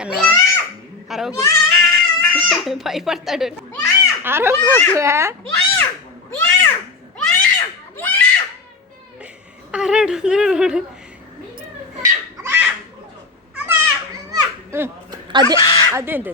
కన్నా అరవకు, భయపడతాడు. అరవకురా, అరడు. అదే అదేంటి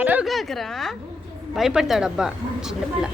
అరవగాకరా, భయపడతాడు. అబ్బా చిన్నపిల్ల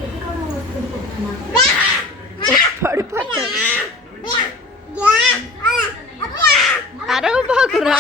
పడిపోతాడు. అరవబాకురా,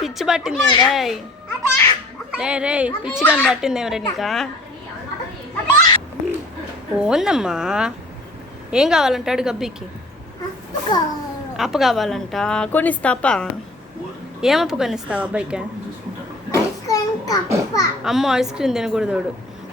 పిచ్చి పట్టింది రే పిచ్చిగా పట్టిందేమరా నీకా? ఓందమ్మా, ఏం కావాలంటాడు గబ్బికి? అప్ప కావాలంట. కొనిస్తాప? ఏమప్ప కొనిస్తావు అబ్బాయికి? అమ్మ ఐస్ క్రీమ్ తినకూడదు.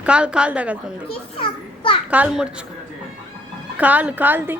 కాలు తగులుతుంది. కాలు ముడుచుకో, కాలుది